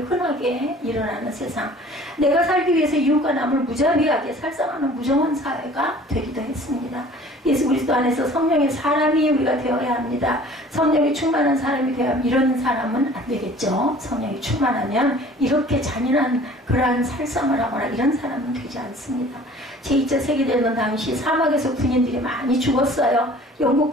흔하게 일어나는 세상. 내가 살기 위해서 이웃과 남을 무자비하게 살상하는 무정한 사회가 되기도 했습니다. 예수 그리스도 안에서 성령의 사람이 우리가 되어야 합니다. 성령이 충만한 사람이 되어야 합니다. 이런 사람은 안 되겠죠. 성령이 충만하면 이렇게 잔인한 그러한 살상을 하거나 이런 사람은 되지 않습니다. 제2차 세계대전 당시 사막에서 군인들이 많이 죽었어요. 영국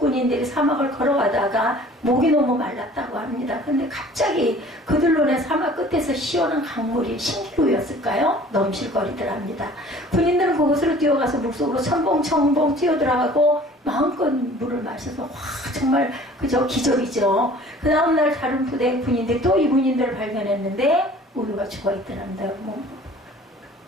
군인들이 사막을 걸어가다가 목이 너무 말랐다고 합니다. 근데 갑자기 그들론의 사막 끝에서 시원한 강물이 신기루였을까요? 넘실거리더랍니다. 군인들은 그곳으로 뛰어가서 물속으로 첨벙첨벙 뛰어들어가고 마음껏 물을 마셔서 와, 정말 그저 기적이죠. 그 다음날 다른 부대의 군인들이 또 이 군인들을 발견했는데 모두가 죽어있더랍니다.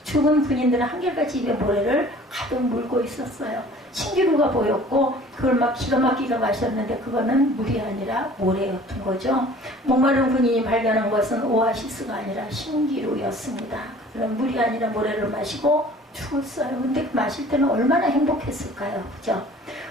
죽은 군인들은 한결같이 입에 모래를 가득 물고 있었어요. 신기루가 보였고 그걸 막 기가 막히게 마셨는데 그거는 물이 아니라 모래였던 거죠. 목마른 군인이 발견한 것은 오아시스가 아니라 신기루였습니다. 그런 물이 아니라 모래를 마시고 죽었어요. 근데 마실 때는 얼마나 행복했을까요? 그죠?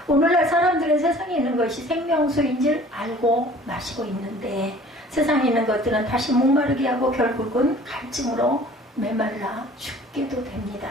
오늘날 사람들은 세상에 있는 것이 생명수인 줄 알고 마시고 있는데, 세상에 있는 것들은 다시 목마르게 하고 결국은 갈증으로 메말라 죽게도 됩니다.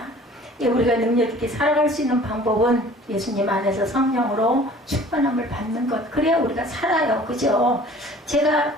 우리가 능력 있게 살아갈 수 있는 방법은 예수님 안에서 성령으로 충만함을 받는 것. 그래야 우리가 살아요. 그죠? 제가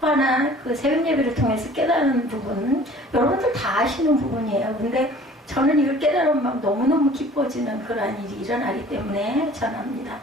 하나 그 새벽 예배를 통해서 깨달은 부분, 여러분들 다 아시는 부분이에요. 근데 저는 이걸 깨달으면 막 너무너무 기뻐지는 그러한 일이 일어나기 때문에 전합니다.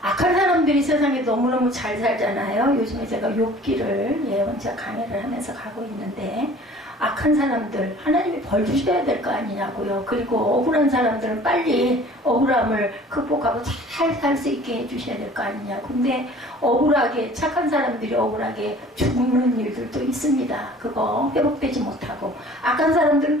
악한 사람들이 세상에 너무너무 잘 살잖아요. 요즘에 제가 욥기를 혼자 강의를 하면서 가고 있는데, 악한 사람들 하나님이 벌 주셔야 될 거 아니냐고요. 그리고 억울한 사람들은 빨리 억울함을 극복하고 잘 살 수 있게 해주셔야 될 거 아니냐. 근데 억울하게, 착한 사람들이 억울하게 죽는 일들도 있습니다. 그거 회복되지 못하고, 악한 사람들은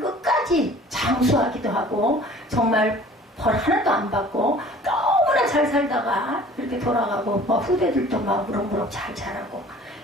끝까지 장수하기도 하고 정말 벌 하나도 안 받고 너무나 잘 살다가 이렇게 돌아가고, 뭐 후대들도 막 무럭무럭 잘 자라고.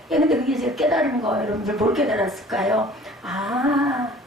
근데 그게 제가 깨달은 거, 여러분들 뭘 깨달았을까요?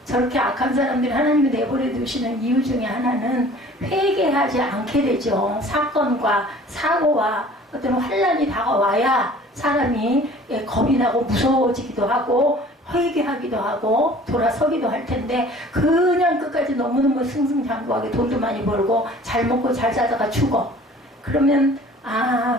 저렇게 악한 사람들이 하나님이 내버려 두시는 이유 중에 하나는 회개하지 않게 되죠. 사건과 사고와 어떤 환란이 다가와야 사람이 겁이 나고 무서워지기도 하고 회개하기도 하고 돌아서기도 할 텐데, 그냥 끝까지 너무너무 승승장구하게 돈도 많이 벌고 잘 먹고 잘 살다가 죽어. 그러면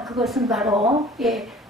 그것은 바로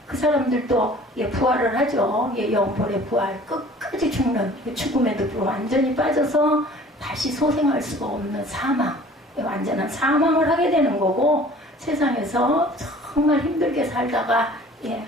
그 사람들도 부활을 하죠. 영벌의 부활. 끝까지 죽는, 죽음에도 완전히 빠져서 다시 소생할 수가 없는 사망, 완전한 사망을 하게 되는 거고, 세상에서 정말 힘들게 살다가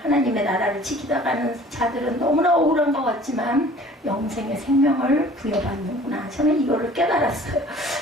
하나님의 나라를 지키다가는 자들은 너무나 억울한 것 같지만 영생의 생명을 부여받는구나. 저는 이거를 깨달았어요.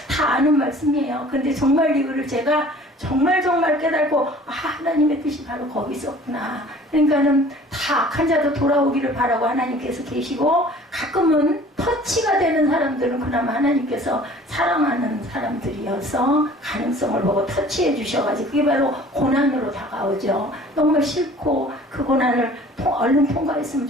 다 아는 말씀이에요. 근데 정말 이거를 제가 정말 깨달고, 하나님의 뜻이 바로 거기 있었구나. 그러니까는 다 악한 자도 돌아오기를 바라고 하나님께서 계시고, 가끔은 터치가 되는 사람들은 그나마 하나님께서 사랑하는 사람들이어서 가능성을 보고 터치해 주셔가지고, 그게 바로 고난으로 다가오죠. 너무 싫고 그 고난을 얼른 통과했으면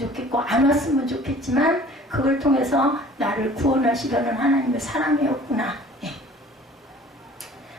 좋겠고 안 왔으면 좋겠지만, 그걸 통해서 나를 구원하시려는 하나님의 사랑이었구나.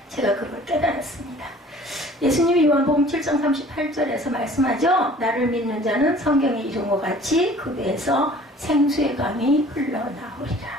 제가 그걸 깨달았습니다. 예수님이 요한복음 7장 38절에서 말씀하죠. 나를 믿는 자는 성경에 이룬 것 같이 그 배에서 생수의 강이 흘러나오리라.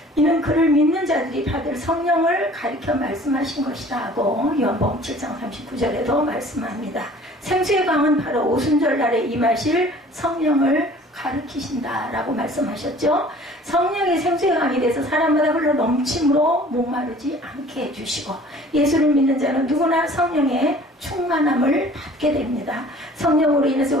이는 그를 믿는 자들이 받을 성령을 가리켜 말씀하신 것이다 하고 요한복음 7장 39절에도 말씀합니다. 생수의 강은 바로 오순절날에 임하실 성령을 가르치신다라고 말씀하셨죠. 성령이 생수강이 돼서 사람마다 흘러 넘침으로 목마르지 않게 해주시고, 예수를 믿는 자는 누구나 성령의 충만함을 받게 됩니다. 성령으로 인해서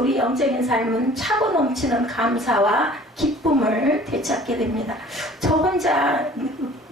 우리 영적인 삶은 차고 넘치는 감사와 기쁨을 되찾게 됩니다. 저 혼자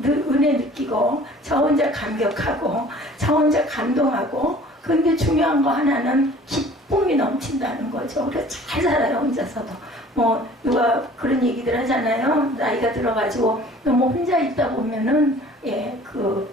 은혜 느끼고, 저 혼자 감격하고, 저 혼자 감동하고, 근데 중요한 거 하나는 기쁨이 넘친다는 거죠. 우리가 잘 살아요, 혼자서도. 뭐 누가 그런 얘기들 하잖아요. 나이가 들어가지고 너무 혼자 있다 보면은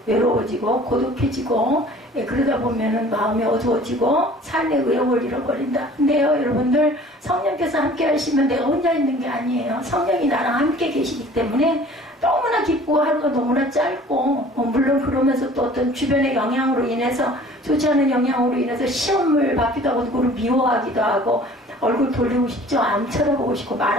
외로워지고 고독해지고, 그러다 보면은 마음이 어두워지고 삶의 의욕을 잃어버린다. 근데요, 여러분들, 성령께서 함께 하시면 내가 혼자 있는 게 아니에요. 성령이 나랑 함께 계시기 때문에 너무나 기쁘고 하루가 너무나 짧고, 물론 그러면서 또 어떤 주변의 영향으로 인해서, 좋지 않은 영향으로 인해서 시험을 받기도 하고 누구를 미워하기도 하고 얼굴 돌리고 싶죠. 안 쳐다보고 싶고 말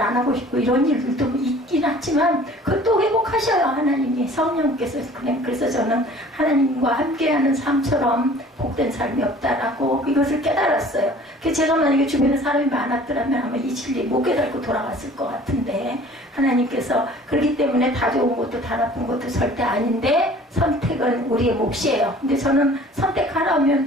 안 하고 싶고 이런 일들도 있긴 하지만 그것도 회복하셔요, 하나님이, 성령께서. 그래서 저는 하나님과 함께하는 삶처럼 복된 삶이 없다라고 이것을 깨달았어요. 제가 만약에 주변에 사람이 많았더라면 아마 이 진리 못 깨닫고 돌아갔을 것 같은데, 하나님께서 그렇기 때문에 다 좋은 것도 다 나쁜 것도 절대 아닌데 선택은 우리의 몫이에요. 근데 저는 선택하라면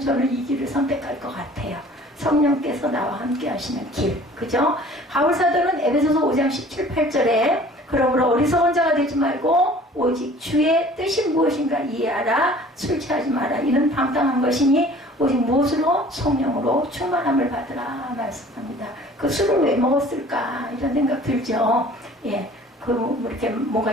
저는 이 길을 선택할 것 같아요. 성령께서 나와 함께 하시는 길, 그죠? 바울사도는 에베소서 5장 17, 8절에 그러므로 어리석은 자가 되지 말고 오직 주의 뜻이 무엇인가 이해하라. 술 취하지 마라. 이는 당당한 것이니 오직 무엇으로? 성령으로 충만함을 받으라 말씀합니다. 그 술을 왜 먹었을까 이런 생각 들죠. 이렇게 뭔가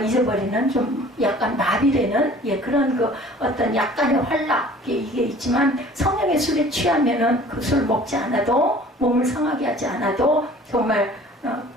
잊어버리는, 좀 약간 마비되는, 그런 어떤 약간의 활락, 이게 있지만, 성령의 술에 취하면은 그 술 먹지 않아도, 몸을 상하게 하지 않아도, 정말,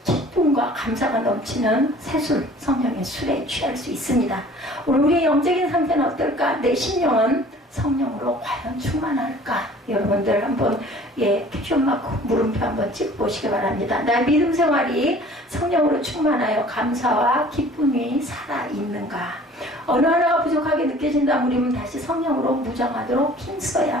기쁨과 감사가 넘치는 새술, 성령의 술에 취할 수 있습니다. 오늘 우리의 영적인 상태는 어떨까? 내 심령은 성령으로 과연 충만할까? 여러분들 한번 캡션마크 물음표 한번 찍어보시기 바랍니다. 나의 믿음 생활이 성령으로 충만하여 감사와 기쁨이 살아있는가? 어느 하나가 부족하게 느껴진다면 우리는 다시 성령으로 무장하도록 힘써야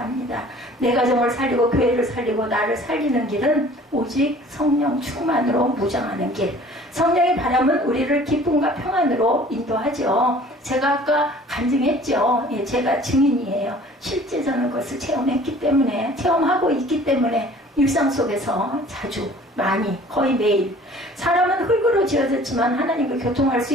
합니다. 내 가정을 살리고 교회를 살리고 나를 살리는 길은 오직 성령 충만으로 무장하는 길. 성령의 바람은 우리를 기쁨과 평안으로 인도하죠. 제가 아까 간증했죠. 제가 증인이에요. 실제 저는 그것을 체험하고 있기 때문에 일상 속에서 자주, 많이, 거의 매일. 사람은 흙으로 지어졌지만 하나님과 교통할 수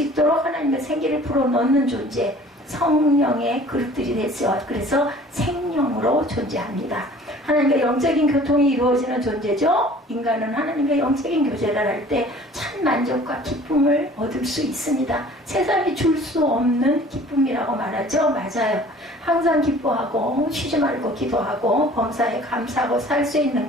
있도록 하나님의 생기를 불어넣는 존재, 성령의 그릇들이 됐어요. 그래서 생명으로 존재합니다. 하나님과 영적인 교통이 이루어지는 존재죠. 인간은 하나님과 영적인 교제를 할 때 참 만족과 기쁨을 얻을 수 있습니다. 세상이 줄 수 없는 기쁨이라고 말하죠. 맞아요. 항상 기뻐하고 쉬지 말고 기도하고 범사에 감사하고 살 수 있는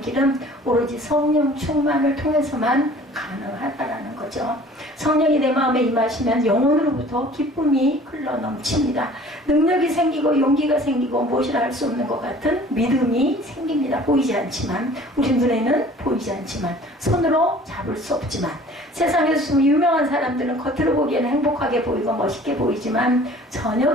길은 오로지 성령 충만을 통해서만 가능하다라는 거죠. 성령이 내 마음에 임하시면 영혼으로부터 기쁨이 흘러 넘칩니다. 능력이 생기고 용기가 생기고 무엇이라 할 수 없는 것 같은 믿음이 생깁니다. 보이지 않지만, 우리 눈에는 보이지 않지만, 손으로 잡을 수 없지만, 세상에서 유명한 사람들은 겉으로 보기에는 행복하게 보이고 멋있게 보이지만 전혀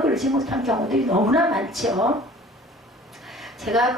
그러지 못한 경우들이 너무나 많죠. 제가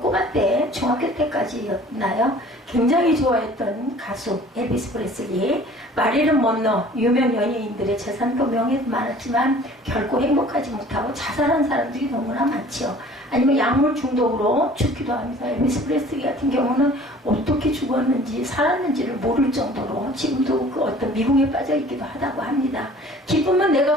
꼬마 때, 중학교 때까지였나요? 굉장히 좋아했던 가수 엘비스 프레슬리, 마릴린 먼로, 유명 연예인들의 재산도 명예도 많았지만 결코 행복하지 못하고 자살한 사람들이 너무나 많지요. 아니면 약물 중독으로 죽기도 합니다. 엘비스 프레슬리 같은 경우는 어떻게 죽었는지 살았는지를 모를 정도로 지금도 어떤 미궁에 빠져 있기도 하다고 합니다. 기쁨은 내가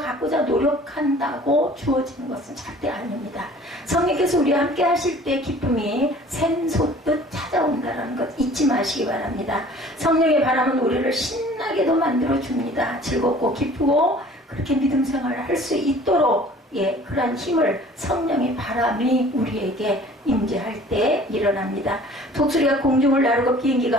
갖고자 노력한다고 주어지는 것은 절대 아닙니다. 성령께서 우리와 함께 하실 때 기쁨이 샘솟듯 찾아온다는 것 잊지 마시기 바랍니다. 성령의 바람은 우리를 신나게도 만들어줍니다. 즐겁고 기쁘고 그렇게 믿음 생활을 할 수 있도록 그러한 힘을 성령의 바람이 우리에게 임재할 때 일어납니다. 독수리가 공중을 나르고 비행기가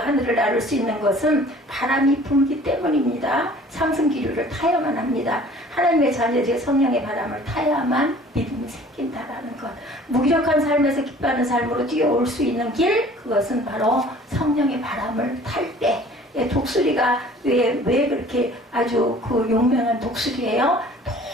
하늘을 나를 수 있는 것은 바람이 불기 때문입니다. 상승 기류를 타야만 합니다. 하나님의 자녀들의 성령의 바람을 타야만 믿음이 생긴다라는 것. 무기력한 삶에서 기뻐하는 삶으로 뛰어올 수 있는 길, 그것은 바로 성령의 바람을 탈 때. 독수리가 왜 그렇게 아주 용맹한 독수리예요?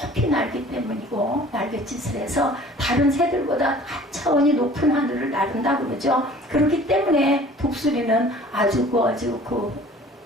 높이 날기 때문이고, 날갯짓을 해서 다른 새들보다 한 차원이 높은 하늘을 나른다 그러죠. 그렇기 때문에 독수리는 아주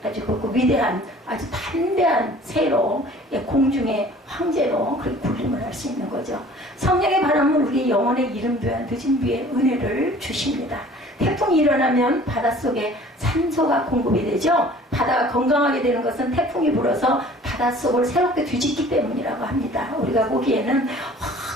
아주 그 위대한 아주 담대한 새로 공중의 황제로 그렇게 군림을 할 수 있는 거죠. 성령의 바람은 우리 영혼의 이름도야 늦은 비에 은혜를 주십니다. 태풍이 일어나면 바닷속에 산소가 공급이 되죠. 바다가 건강하게 되는 것은 태풍이 불어서 바닷속을 새롭게 뒤집기 때문이라고 합니다. 우리가 보기에는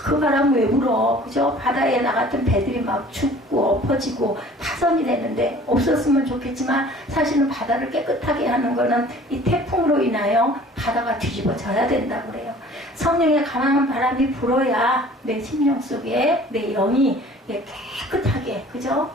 그 바람 왜 불어? 그죠? 바다에 나갔던 배들이 막 죽고 엎어지고 파손이 되는데 없었으면 좋겠지만 사실은 바다를 깨끗하게 하는 거는 이 태풍으로 인하여 바다가 뒤집어져야 된다고 그래요. 성령의 강한 바람이 불어야 내 심령 속에 내 영이 깨끗하게 그죠?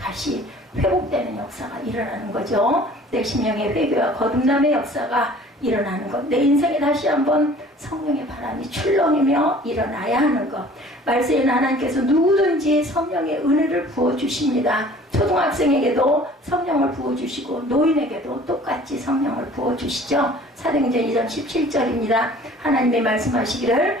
다시 회복되는 역사가 일어나는 거죠. 내 심령의 회개와 거듭남의 역사가 일어나는 것. 내 인생에 다시 한번 성령의 바람이 출렁이며 일어나야 하는 것. 말세에는 하나님께서 누구든지 성령의 은혜를 부어주십니다. 초등학생에게도 성령을 부어주시고 노인에게도 똑같이 성령을 부어주시죠. 사도행전 2장 17절입니다. 하나님의 말씀하시기를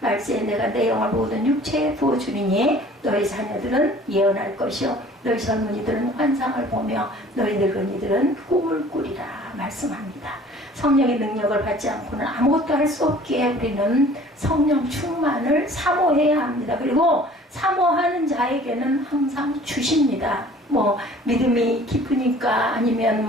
말세에 내가 내 영을 모든 육체에 부어주리니 너희 자녀들은 예언할 것이요 너희 젊은이들은 환상을 보며 너희 늙은이들은 꿈을 꾸리라 말씀합니다. 성령의 능력을 받지 않고는 아무것도 할 수 없기에 우리는 성령 충만을 사모해야 합니다. 그리고 사모하는 자에게는 항상 주십니다. 뭐 믿음이 깊으니까 아니면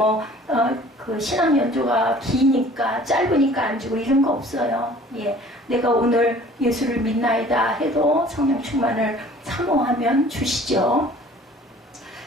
그 신앙 연조가 기니까 짧으니까 안 주고 이런 거 없어요. 내가 오늘 예수를 믿나이다 해도 성령 충만을 사모하면 주시죠.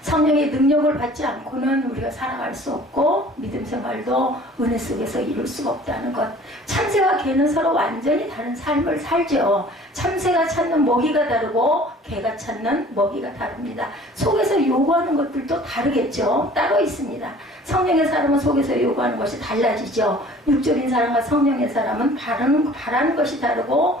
성령의 능력을 받지 않고는 우리가 살아갈 수 없고 믿음 생활도 은혜 속에서 이룰 수가 없다는 것. 참새와 개는 서로 완전히 다른 삶을 살죠. 참새가 찾는 먹이가 다르고 개가 찾는 먹이가 다릅니다. 속에서 요구하는 것들도 다르겠죠. 따로 있습니다. 성령의 사람은 속에서 요구하는 것이 달라지죠. 육적인 사람과 성령의 사람은 바라는 것이 다르고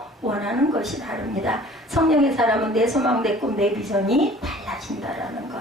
원하는 것이 다릅니다. 성령의 사람은 내 소망, 내 꿈, 내 비전이 달라진다라는 것.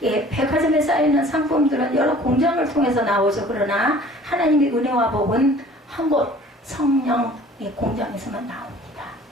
백화점에 쌓이는 상품들은 여러 공장을 통해서 나오죠. 그러나 하나님의 은혜와 복은 한 곳 성령의 공장에서만 나옵니다.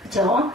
그죠?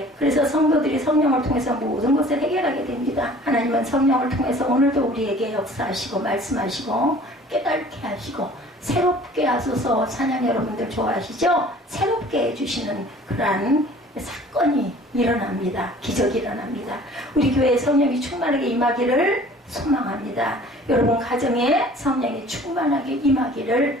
그래서 성도들이 성령을 통해서 모든 것을 해결하게 됩니다. 하나님은 성령을 통해서 오늘도 우리에게 역사하시고 말씀하시고 깨닫게 하시고 새롭게 하소서. 찬양 여러분들 좋아하시죠? 새롭게 해주시는 그러한 사건이 일어납니다. 기적이 일어납니다. 우리 교회에 성령이 충만하게 임하기를 소망합니다. 여러분 가정에 성령이 충만하게 임하기를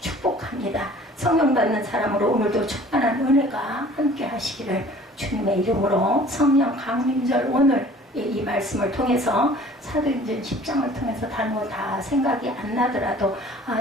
축복합니다. 성령 받는 사람으로 오늘도 충만한 은혜가 함께 하시기를 주님의 이름으로 성령 강림절 오늘 이 말씀을 통해서 사도행전 10장을 통해서 다른 거 다 생각이 안 나더라도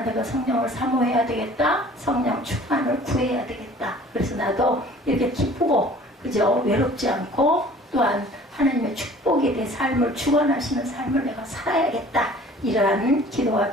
내가 성령을 사모해야 되겠다. 성령 충만을 구해야 되겠다. 그래서 나도 이렇게 기쁘고 그죠? 외롭지 않고 또한 하나님의 축복에 대해 삶을 주관하시는 삶을 내가 살아야겠다. 이러한 기도와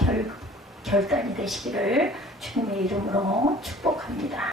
결단이 되시기를 주님의 이름으로 축복합니다.